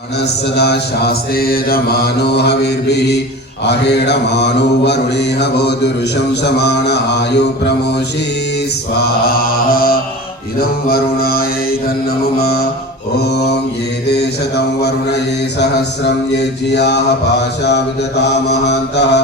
सदा शास्त्रे यजमानो हविर्भिः आहेडमानो वरुणे हवोदुरुषं समान आयु प्रमोषि स्वाहा इदं वरुणाय इदन्नमः ॐ ये देशतं वरुण ये सहस्रं ये जियाः पाशा विदतामहान्तः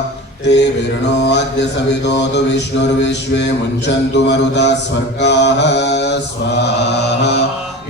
ते विर्णो अद्य सवितोतु विष्णुर्विश्वे मुञ्चन्तु मरुता स्वर्गाः स्वाहा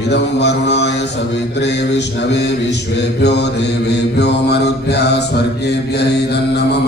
इदं वरुणाय सवित्रे विष्णवे विश्वेभ्यो देवेभ्यो मरुद्भ्यः स्वर्गेभ्यः इदन्नमः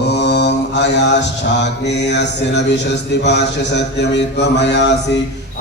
ॐ अयाश्चाग्नेयस्य न विशस्ति पाश्च सत्यमित्वमयासि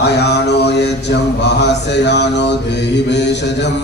अयानो यज्ञं वहस्य यानो देहि भेषजं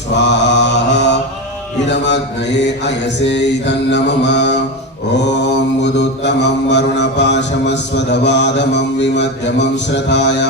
स्वाहा इदमग्नये अयसे इदन्नमः ॐ उदुत्तमं वरुणपाशमस्वदवादमं विमध्यमं श्रद्धाय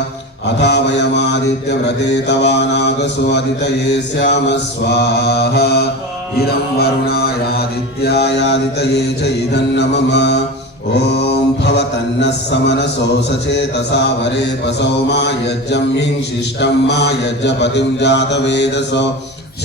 अथा वयमादित्यव्रते तवानागसो अदितये स्याम स्वाहा इदं वरुणायादित्यायादितये च इदन्नमः ॐ भवतन्नः समनसो सचेतसा वरे पसो मा यज्ञं हिंशिष्टं मा यज्ञपतिं जातवेदसो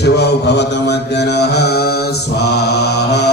शिवौ भवतमद्यनः स्वाहा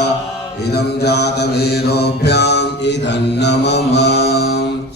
इदं जातवेदोभ्याम् इदन्नमः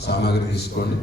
सामग्री తీసుకోండి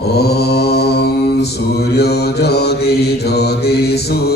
ओम सूर्यो ज्योति ज्योति सूर्य